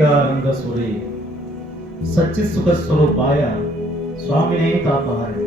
ಸಚ್ಚಿದಾನಂದ ಸುರಿ ಸಚ್ಚಿತ್ ಸುಖ ಸ್ವರೂಪಾಯ ಸ್ವಾಮಿನೇ ತಾಪಹಾರಿ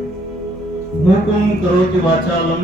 ಮೂಕುಂ ಕರೋತಿ ವಾಚಾಲಂ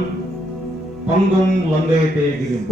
ಪಂಗುಂ ಲಂಘಯತೆ ಗಿರಿಂ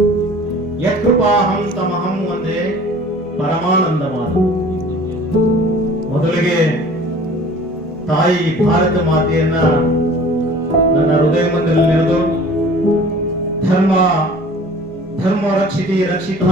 ಯತ್ಕೃಪಾಹಂ ತಮಹಂ ವಂದೇ ಪರಮಾನಂದಮಾದ. ಮೊದಲಿಗೆ ತಾಯಿ ಭಾರತ ಮಾತೆಯನ್ನ ನನ್ನ ಹೃದಯ ಮಂದಿರದಲ್ಲಿ ನೆರೆದು ಧರ್ಮ ರಕ್ಷಿತಿ ರಕ್ಷಿತ,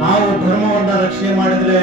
ನಾವು ಧರ್ಮವನ್ನ ರಕ್ಷಣೆ ಮಾಡಿದ್ರೆ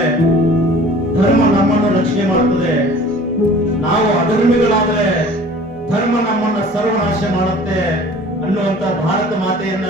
ಧರ್ಮ ನಮ್ಮನ್ನು ರಕ್ಷಣೆ ಮಾಡುತ್ತದೆ, ನಾವು ಅಧರ್ಮಿಗಳಾದ್ರೆ ಧರ್ಮ ನಮ್ಮನ್ನ ಸರ್ವನಾಶ ಮಾಡುತ್ತೆ ಅನ್ನುವಂತ ಭಾರತ ಮಾತೆಯನ್ನ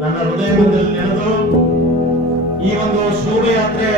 ನನ್ನ ಹೃದಯ ಮಂದಿರದಲ್ಲಿ ನೆನೆದು ಈ ಒಂದು ಶೋಭಯಾತ್ರೆ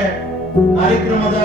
ಕಾರ್ಯಕ್ರಮದ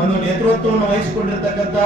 ಒಂದು ನೇತೃತ್ವವನ್ನು ವಹಿಸಿಕೊಂಡಿರ್ತಕ್ಕಂಥ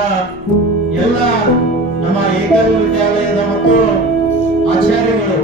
ಎಲ್ಲ ನಮ್ಮ ಏಕಲವ್ಯ ವಿದ್ಯಾಲಯದ ಮತ್ತು ಆಚಾರ್ಯಗಳು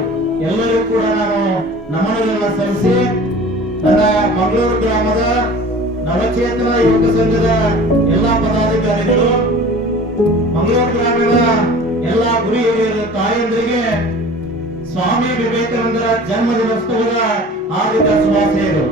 ಎಲ್ಲರೂ ಕೂಡ ನಾನು ನಮನಗಳನ್ನು ಸಲ್ಲಿಸಿ ನನ್ನ ಮಂಗಳೂರು ಗ್ರಾಮದ ನವಚೇತನ ಯುವಕ ಸಂಘದ ಎಲ್ಲಾ ಪದಾಧಿಕಾರಿಗಳು, ಮಂಗಳೂರು ಗ್ರಾಮದ ಎಲ್ಲಾ ಗುರು ಹಿರಿಯರು, ತಾಯಂದರಿಗೆ ಸ್ವಾಮಿ ವಿವೇಕಾನಂದರ ಜನ್ಮ ದಿನೋತ್ಸವದ ಹಾರ್ದಿಕ ಶುಭಾಶಯಗಳು.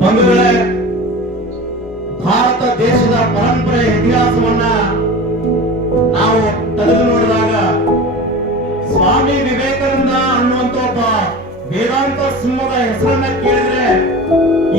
ಬಂಧುಗಳೇ, ಭಾರತ ದೇಶದ ಪರಂಪರೆ ಇತಿಹಾಸವನ್ನ ನಾವು ತೆಗೆದು ನೋಡಿದಾಗ ಸ್ವಾಮಿ ವಿವೇಕಾನಂದ ಅನ್ನುವಂತ ಒಬ್ಬ ವೇದಾಂತ ಸಿಂಹದ ಹೆಸರನ್ನ ಕೇಳಿದ್ರೆ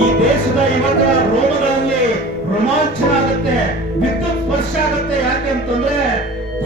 ಈ ದೇಶದ ಯುವಕರ ರೋಮಗಳಲ್ಲಿ ರೋಮಾಂಚನ ಆಗುತ್ತೆ, ವಿದ್ಯುತ್ ಸ್ಪರ್ಶ ಆಗುತ್ತೆ. ಯಾಕೆ ಅಂತಂದ್ರೆ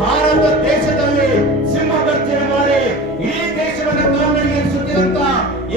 ಭಾರತ ದೇಶದಲ್ಲಿ ಸಿಂಹ ಗರ್ಜನೆ ಮಾಡಿ ಇಡೀ ದೇಶವನ್ನು ಕಾಲ್ನಡಿಗೆಯಿಸುತ್ತಿರುವಂತ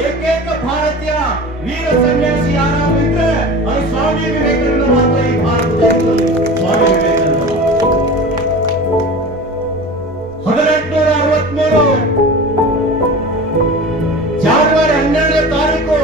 ಏಕೈಕ ಭಾರತೀಯ ವೀರ ಸನ್ಯಾಸಿ ಯಾರಾದ್ರೂ ಇದ್ರೆ ಅದು ಸ್ವಾಮಿ ವಿವೇಕಾನಂದ ಮಾತ್ರ. ಈ ಭಾರತ ದೇಶದಲ್ಲಿ ಸ್ವಾಮಿ ವಿವೇಕಾನಂದ 1863 ಜನವರಿ 12ನೇ ತಾರೀಕು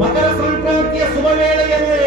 ಮಕರ ಸಂಕ್ರಾಂತಿಯ ಶುಭ ವೇಳೆಯಲ್ಲಿ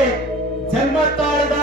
ಜನ್ಮ ತಾಳಿದ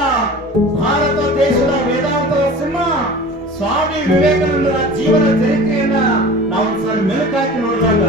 ಭಾರತ ದೇಶದ ವೇದಾಂತದ ಸಿಂಹ ಸ್ವಾಮಿ ವಿವೇಕಾನಂದರ ಜೀವನ ಚರಿತ್ರೆಯನ್ನ ನಾವು ಒಂದ್ಸಲ ಮೆಲುಕಾಕಿ ನೋಡಿದಾಗ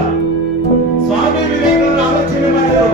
ಸ್ವಾಮಿ ವಿವೇಕಾನಂದ ಆಲೋಚನೆ ಮಾಡಿದರು,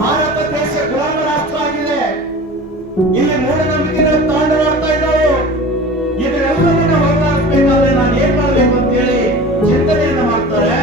ಭಾರತ ದೇಶ ಗುಲಾಮ ರಾಷ್ಟ್ರ ಆಗಿದೆ, ಇಲ್ಲಿ ಮೂಢನಂಬಿಕೆಗಳು ತಾಂಡವಾಡ್ತಾ ಇದ್ದಾವೆ, ಇದನ್ನೆಲ್ಲವನ್ನ ಹೋರಾಡಬೇಕಾದ್ರೆ ನಾನು ಏನ್ ಮಾಡ್ಬೇಕು ಅಂತ ಹೇಳಿ ಚಿಂತನೆಯನ್ನ ಮಾಡ್ತಾರೆ.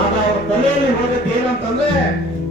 ಆಗ ಅವ್ರ ತಲೆಯಲ್ಲಿ ಹೋದದ್ದು ಏನಂತಂದ್ರೆ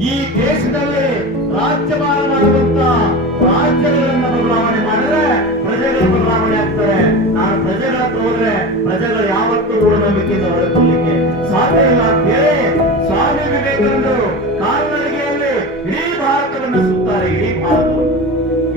ಈ ದೇಶದಲ್ಲಿ ರಾಜ್ಯಭಾರ ಮಾಡುವಂತ ರಾಜ್ಯಗಳನ್ನ ಬದಲಾವಣೆ ಮಾಡಿದ್ರೆ ಪ್ರಜೆಗಳ ಬದಲಾವಣೆ ಆಗ್ತಾರೆ. ನಾನು ಪ್ರಜೆಗಳ ಹತ್ರ ಹೋದ್ರೆ ಪ್ರಜೆಗಳು ಯಾವತ್ತೂ ಮೂಢನಂಬಿಕೆಯಿಂದ ಹೊರಕೊಳ್ಳಿಕ್ಕೆ ಸಾಧ್ಯ ಇಲ್ಲ ಅಂತ ಹೇಳಿ ಸ್ವಾಮಿ ವಿವೇಕಾನಂದರು ಕಾಲ್ನಡಿಗೆಯಲ್ಲಿ ಇಡೀ ಭಾರತವನ್ನ ಸುತ್ತಾರೆ.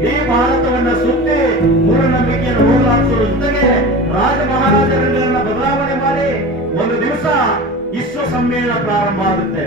ಇಡೀ ಭಾರತವನ್ನ ಸುತ್ತಿ ಮೂಢನಂಬಿಕೆಯನ್ನು ಹೋಗಲಾಡಿಸುವ ಜೊತೆಗೆ ರಾಜ ಮಹಾರಾಜರುಗಳನ್ನ ಬದಲಾವಣೆ ಮಾಡಿ ಒಂದು ದಿವಸ ವಿಶ್ವ ಸಮ್ಮೇಳನ ಪ್ರಾರಂಭ ಆಗುತ್ತೆ.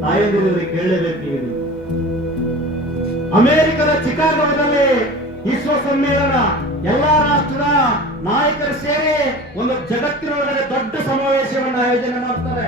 ತಾಯಂದಿರಲ್ಲಿ ಕೇಳಬೇಕು, ಅಮೆರಿಕದ ಚಿಕಾಗೋದಲ್ಲಿ ವಿಶ್ವ ಸಮ್ಮೇಳನ, ಎಲ್ಲಾ ರಾಷ್ಟ್ರದ ನಾಯಕರು ಸೇರಿ ಒಂದು ಜಗತ್ತಿನೊಳಗಡೆ ದೊಡ್ಡ ಸಮಾವೇಶವನ್ನು ಆಯೋಜನೆ ಮಾಡ್ತಾರೆ.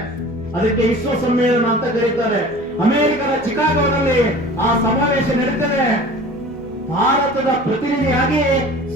ಅದಕ್ಕೆ ವಿಶ್ವ ಸಮ್ಮೇಳನ ಅಂತ ಕರೀತಾರೆ. ಅಮೆರಿಕದ ಚಿಕಾಗೋದಲ್ಲಿ ಆ ಸಮಾವೇಶ ನಡೀತದೆ. ಭಾರತದ ಪ್ರತಿನಿಧಿಯಾಗಿ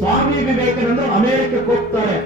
ಸ್ವಾಮಿ ವಿವೇಕಾನಂದರು ಅಮೆರಿಕಕ್ಕೆ ಹೋಗ್ತಾರೆ.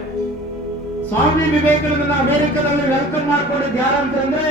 ಸ್ವಾಮಿ ವಿವೇಕಾನಂದನ ಅಮೆರಿಕದಲ್ಲಿ ವೆಲ್ಕಮ್ ಮಾಡ್ಕೊಂಡಿದ್ದು ಯಾರು ಅಂತಂದ್ರೆ,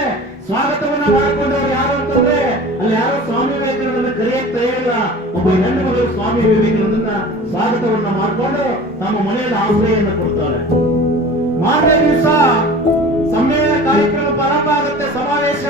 ಸ್ವಾಗತವನ್ನ ಮಾಡ್ಕೊಂಡವ್ರು ಯಾರು ಅಂತಂದ್ರೆ, ಅಲ್ಲಿ ಯಾರೋ ಸ್ವಾಮಿ ವಿವೇಕಾನಂದನ ಕರೆಯಕ್ಕೆ ತಯಾರಿಲ್ಲ. ಒಬ್ಬ ಹೆಣ್ಣು ಮಗಳು ಸ್ವಾಮಿ ವಿವೇಕಾನಂದನ ಸ್ವಾಗತವನ್ನ ಮಾಡ್ಕೊಂಡು ತಮ್ಮ ಮನೆಯಲ್ಲಿ ಆಶ್ರಯವನ್ನು ಕೊಡ್ತಾರೆ. ಮಾರನೇ ದಿವಸ ಸಮ್ಮೇಳನ ಕಾರ್ಯಕ್ರಮ ಪ್ರಾರಂಭ ಆಗುತ್ತೆ. ಸಮಾವೇಶ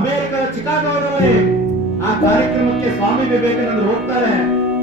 ಅಮೆರಿಕದ ಚಿಕಾಗೋದಲ್ಲಿ. ಆ ಕಾರ್ಯಕ್ರಮಕ್ಕೆ ಸ್ವಾಮಿ ವಿವೇಕಾನಂದರು ಹೋಗ್ತಾರೆ.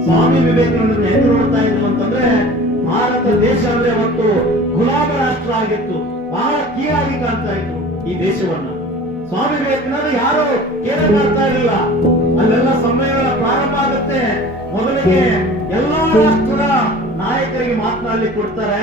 ಸ್ವಾಮಿ ವಿವೇಕಾನಂದರು ಹೆಂಗ್ ನೋಡ್ತಾ ಇದ್ರು ಅಂತಂದ್ರೆ, ಭಾರತ ದೇಶ ಅಂದ್ರೆ ಅವತ್ತು ಗುಲಾಮ ರಾಷ್ಟ್ರ ಆಗಿತ್ತು, ಬಹಳ ಕೀಳಾಗಿ ಕಾಣ್ತಾ ಇತ್ತು ಈ ದೇಶವನ್ನ. ಸ್ವಾಮಿ ವಿವೇಕಾನಂದರು ಯಾರು ಕೇರೆ ಮಾಡ್ತಾ ಇರಲಿಲ್ಲ. ಅಲ್ಲೆಲ್ಲ ಸಮ್ಮೇಳನ ಪ್ರಾರಂಭ ಆಗುತ್ತೆ. ಮೊದಲಿಗೆ ಎಲ್ಲಾ ರಾಷ್ಟ್ರದ ನಾಯಕರಿಗೆ ಮಾತನಾಡ್ಲಿಕ್ಕೆ ಕೊಡ್ತಾರೆ.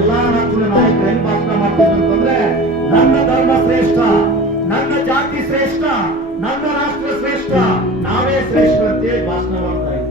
ಎಲ್ಲಾ ರಾಷ್ಟ್ರದ ನಾಯಕರು ಹೆಂಗ್ ಭಾಷಣ ಮಾಡ್ತಾರೆ ಅಂತಂದ್ರೆ, ನನ್ನ ಧರ್ಮ ಶ್ರೇಷ್ಠ, ನನ್ನ ಜಾತಿ ಶ್ರೇಷ್ಠ, ನನ್ನ ರಾಷ್ಟ್ರ ಶ್ರೇಷ್ಠ, ನಾವೇ ಶ್ರೇಷ್ಠ ಅಂತೇಳಿ ಭಾಷಣ ಮಾಡ್ತಾ ಇದ್ರು.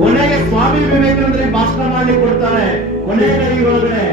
ಕೊನೆಗೆ ಸ್ವಾಮಿ ವಿವೇಕಾನಂದರಿಗೆ ಭಾಷಣ ಮಾಡ್ಲಿಕ್ಕೆ ಕೊಡ್ತಾರೆ. ಕೊನೆಗೆ ಒಳಗಡೆ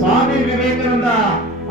ಸ್ವಾಮಿ ವಿವೇಕಾನಂದ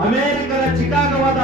ಅಮೆರಿಕದ ಚಿಕಾಗೋವಾದ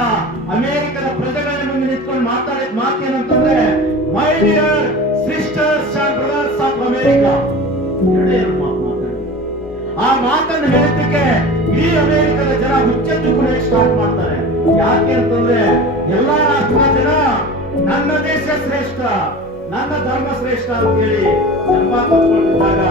ಅಮೆರಿಕದ ಪ್ರಜೆಗಳ ಮುಂದೆ ನಿಂತ್ಕೊಂಡು ಮಾತಾಡಿದ ಮಾತೇನಂತಂದ್ರೆ, my dear sisters and brothers of America. ಆ ಮಾತನ್ನು ಹೇಳಿದ್ದಕ್ಕೆ ಇಡೀ ಅಮೆರಿಕದ ಜನ ಹುಚ್ಚೆದ್ದು ಕುಣಿಯಕ್ಕೆ ಸ್ಟಾರ್ಟ್ ಮಾಡ್ತಾರೆ. ಯಾಕೆ ಅಂತಂದ್ರೆ ಎಲ್ಲಾ ರಾಷ್ಟ್ರದ ಜನ ನನ್ನ ದೇಶ ಶ್ರೇಷ್ಠ, ನನ್ನ ಧರ್ಮ ಶ್ರೇಷ್ಠ ಅಂತ ಹೇಳಿ ಜನ್ಮ ತಗೊಂಡಿದ್ದಾಗ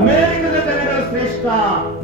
ಅಮೆರಿಕದ ಜನಗಳು ಶ್ರೇಷ್ಠ,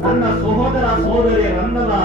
ನನ್ನ ಸಹೋದರ ಸಹೋದರಿಯರನ್ನಲ್ಲ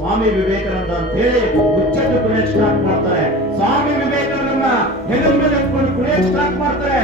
ಸ್ವಾಮಿ ವಿವೇಕಾನಂದ ಅಂತ ಹೇಳಿ ಉಚ್ಚಕ್ಕೆ ಕುಣಿಯಕ್ಕೆ ಸ್ಟಾರ್ಟ್ ಮಾಡ್ತಾರೆ. ಸ್ವಾಮಿ ವಿವೇಕಾನಂದನ ಹೆಗಲ ಮೇಲೆ ಎತ್ಕೊಂಡು ಕುಣಿಯಕ್ಕೆ ಸ್ಟಾರ್ಟ್ ಮಾಡ್ತಾರೆ.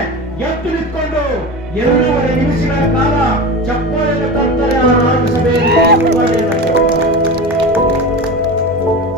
ಎದ್ದು ನಿಂತ್ಕೊಂಡು 2.5 ನಿಮಿಷಗಳ ಕಾಲ ಚಪ್ಪಾಳೆಯನ್ನು ತರ್ತಾರೆ. ಆ ರಾಜ್ಯಸಭೆಯಲ್ಲಿ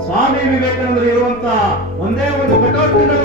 ಸ್ವಾಮಿ ವಿವೇಕಾನಂದರು ಇರುವಂತ ಒಂದೇ ಒಂದು ಕಟೌಟ್ಗಳು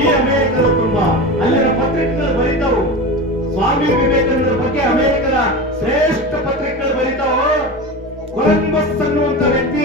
ಈ ಅಮೆರಿಕದ ತುಂಬಾ ಅಲ್ಲಿನ ಪತ್ರಿಕೆಗಳು ಬರೀತಾವು. ಸ್ವಾಮಿ ವಿವೇಕಾನಂದರ ಬಗ್ಗೆ ಅಮೆರಿಕದ ಶ್ರೇಷ್ಠ ಪತ್ರಿಕೆಗಳು ಬರೀತಾವು. ಕೊಲಂಬಸ್ ಅನ್ನುವಂತ ವ್ಯಕ್ತಿ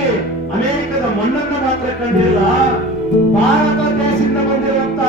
ಅಮೆರಿಕದ ಮಣ್ಣನ್ನು ಮಾತ್ರ ಕಂಡಿಲ್ಲ, ಭಾರತ ದೇಶದಿಂದ ಬಂದಿರುವಂತ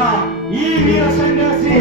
ಈ ವೀರ ಸನ್ಯಾಸಿ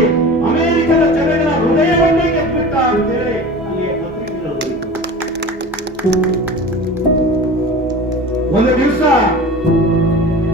ಅಮೆರಿಕದ ಜನಗಳ ಹೃದಯವನ್ನೇ ಗೆದ್ಬಿಟ್ಟ ಅಂತೇಳಿ ಅಲ್ಲಿಯ ಪತ್ರಿಕೆಗಳು ಬರೀತಾವು. ಒಂದು ದಿವಸ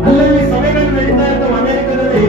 ಅಲ್ಲಲ್ಲಿ ಸಭೆಗಳು ನಡೀತಾ ಇರ್ತವೆ ಅಮೆರಿಕದಲ್ಲಿ.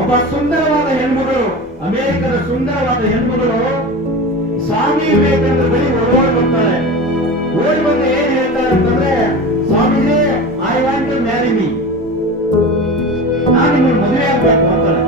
ಒಬ್ಬ ಸುಂದರವಾದ ಹೆಣ್ಮಗಳು, ಅಮೆರಿಕದ ಸುಂದರವಾದ ಹೆಣ್ಮಗಳು ಸ್ವಾಮಿ ವಿವೇಕಾನಂದರ ಬಳಿ ಓಡಿ ಬರ್ತಾರೆ. ಓಡಿ ಬಂದು ಏನ್ ಹೇಳ್ತಾರೆ ಅಂತಂದ್ರೆ, Swamiji I want to marry me, ನಾನು ನಿಮ್ಮನ್ನು ಮದುವೆ ಆಗ್ಬೇಕು ಅಂತಾರೆ.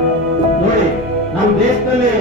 ನೋಡಿ, ನಮ್ಮ ದೇಶದಲ್ಲಿ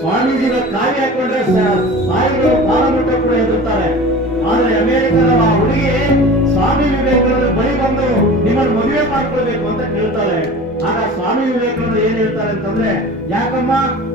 ಸ್ವಾಮೀಜಿನ ಕಾವಿ ಹಾಕೊಂಡ್ರೆ ಸಾಯಿಗಳು ಕಾಲ ಮುಟ್ಟ ಕೂಡ ಎದುರ್ತಾರೆ. ಆದ್ರೆ ಅಮೆರಿಕದ ಆ ಹುಡುಗಿ ಸ್ವಾಮಿ ವಿವೇಕಾನಂದರ ಬಳಿ ಬಂದು ನಿಮ್ಮನ್ನು ಮದುವೆ ಮಾಡ್ಕೊಳ್ಬೇಕು ಅಂತ ಕೇಳ್ತಾರೆ. ಆಗ ಸ್ವಾಮಿ ವಿವೇಕಾನಂದ ಏನ್ ಹೇಳ್ತಾರೆ ಅಂತಂದ್ರೆ, ಯಾಕಮ್ಮ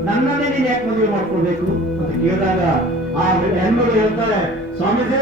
ನನ್ನನ್ನೇ ನೀನ್ ಯಾಕೆ ಮದುವೆ ಮಾಡ್ಕೊಳ್ಬೇಕು ಅಂತ ಕೇಳಿದಾಗ ಆ ಹೆಣ್ಮಗಳು ಹೇಳ್ತಾರೆ, ಸ್ವಾಮೀಜಿ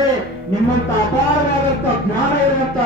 ನಿಮ್ಮಂತ ಅಪಾರವಾದಂತ ಜ್ಞಾನ ಇರುವಂತ,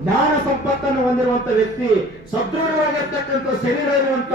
ಜ್ಞಾನ ಸಂಪತ್ತನ್ನು ಹೊಂದಿರುವಂತ ವ್ಯಕ್ತಿ, ಸದೃಢವಾಗಿರ್ತಕ್ಕಂಥ ಶರೀರ ಇರುವಂತ,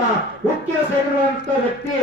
ಉಕ್ಕಿನ ಶರೀರ ಇರುವಂತ ವ್ಯಕ್ತಿ,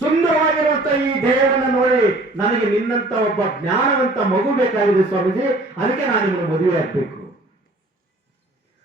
ಸುಂದರವಾಗಿರುವಂತ ಈ ದೇಹವನ್ನು ನೋಡಿ ನನಗೆ ನಿನ್ನಂತ ಒಬ್ಬ ಜ್ಞಾನವಂತ ಮಗು ಬೇಕಾಗಿದೆ ಸ್ವಾಮೀಜಿ, ಅದಕ್ಕೆ ನಾನು ನಿಮ್ಮನ್ನು ಮದುವೆ ಆಗ್ಬೇಕು.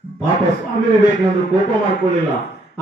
ಪಾಪ ಸ್ವಾಮಿ ವಿವೇಕಾನಂದರು ಕೋಪ ಮಾಡ್ಕೊಳ್ಳಿಲ್ಲ.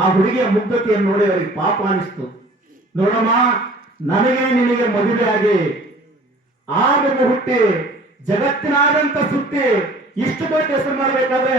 ಆ ಹುಡುಗಿಯ ಮುಗ್ಧತೆಯನ್ನು ನೋಡಿ ಅವರಿಗೆ ಪಾಪ ಅನಿಸ್ತು. ನೋಡಮ್ಮ, ನನಗೆ ನಿನಗೆ ಮದುವೆ ಆಗಿ ಆ ಮಗು ಹುಟ್ಟಿ ಜಗತ್ತಿನಾದಂತ ಸುತ್ತಿ ಇಷ್ಟು ದೊಡ್ಡ ಹೆಸರು ಮಾಡ್ಬೇಕಾದ್ರೆ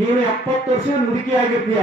ನೀನು 70 ವರ್ಷದ ಮುದುಕಿ ಆಗಿರ್ತೀಯ.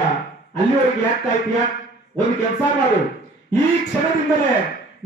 ಅಲ್ಲಿವರೆಗೆ ಯಾಕೆ ಕಾಯ್ತೀಯ? ಒಂದು ಕೆಲಸ ಮಾಡು, ಈ ಕ್ಷಣದಿಂದಲೇ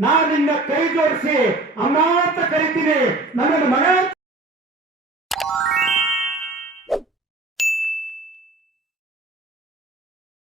ನಾನು ನಿನ್ನ ಕೈ ಜೋಡಿಸಿ ಅಮ್ಮ ಅಂತ ಕರಿತೀನಿ, ನನ್ನನ್ನು ಮಗ